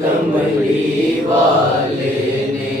کملی والے نے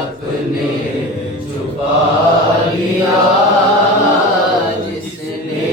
اپنے چھپا لیا، جس نے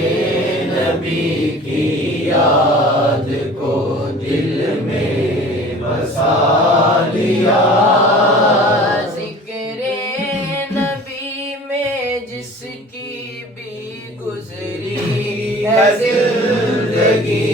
نبی کی یاد کو دل میں بسا لیا، ذکر نبی میں جس کی بھی گزری ہے زندگی،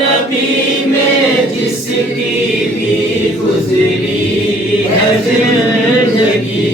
نبی میں جس کی بھی گزری ہے زندگی،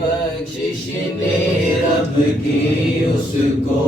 بخشش نے رب کی اس کو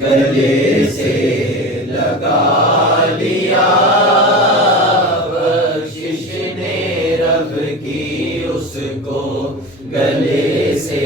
گلے سے لگا لیا، بخشش نے رب کی اس کو گلے سے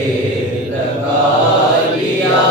لگا لیا،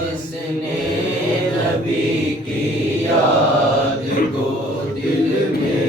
جس نے نبی کی یاد کو دل میں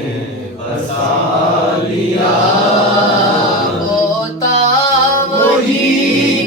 بسا لیا، ہوتا وہی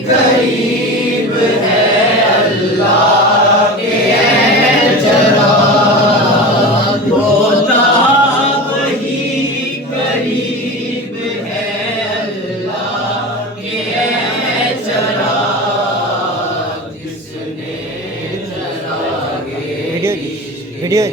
قریب ہے اللہ کے ہے چراغ، ہوتا وہی قریب ہے اللہ کے ہے چراغ، جس نے ویڈیو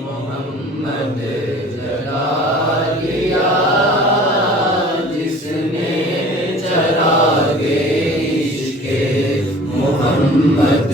محمد جلا لیا، جس نے چراغ عشق محمد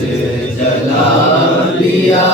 جلا لیا،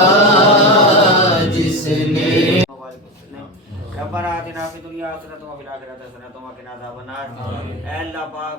جس نے ربنا آتنا فی الدنیا حسنۃ وفی الآخرۃ حسنۃ وقنا عذاب النار۔ اے اللہ پاک،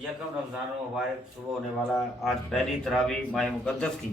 یکم رمضان مبارک صبح ہونے والا آج پہلی تراویح ماہ مقدس کی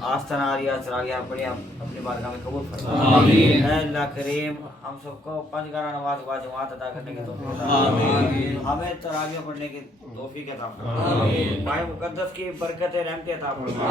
آستانہ آریہ سراغیہ پڑھی اپنی بارگاہ میں قبول فرما۔ اے اللہ کریم، ہم سب کو 5 گھنٹہ نماز با جماعت ادا کرنے کی توفیق عطا فرما، ہمیں تراویح پڑھنے کی توفیق عطا فرما، ماہ مقدس کی برکت رحمت عطا فرما،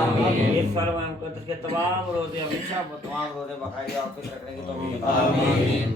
اس سال ماہ مقدس کے تمام روزے ہمیشہ تمام روزے باقاعدہ حافظ رکھنے کی توفیق عطا فرما،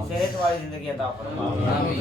صحت والی زندگی عطا فرما۔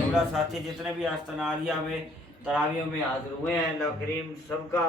جملہ ساتھی جتنے بھی آستانہ عالیہ میں تراویحوں میں حاضر ہوئے ہیں، اللہ کریم سب کا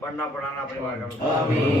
پڑھنا پڑھانا اپنے بارگاہ میں آمین،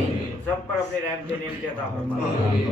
سب پر اپنے رحمت نعمت عطا فرما،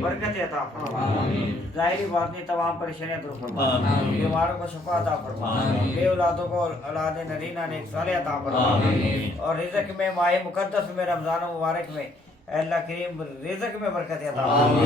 برکت عطا فرما، ظاہری باطنی تمام پریشانیاں دور فرما، بیماروں کو شفا عطا فرما، بے اولادوں کو اولاد نرینہ نیک صالح عطا فرما، اور رزق میں ماہ مقدس میں رمضان مبارک میں اے اللہ کریم رزق میں برکت عطا فرما،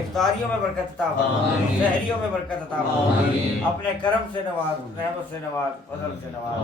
افطاریوں میں برکت عطا فرما، سحریوں میں برکت عطا فرما، اپنے کرم سے نواز، رحمت سے نواز، فضل سے نواز،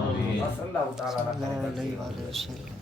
صلی اللہ تعالی علیہ وسلم۔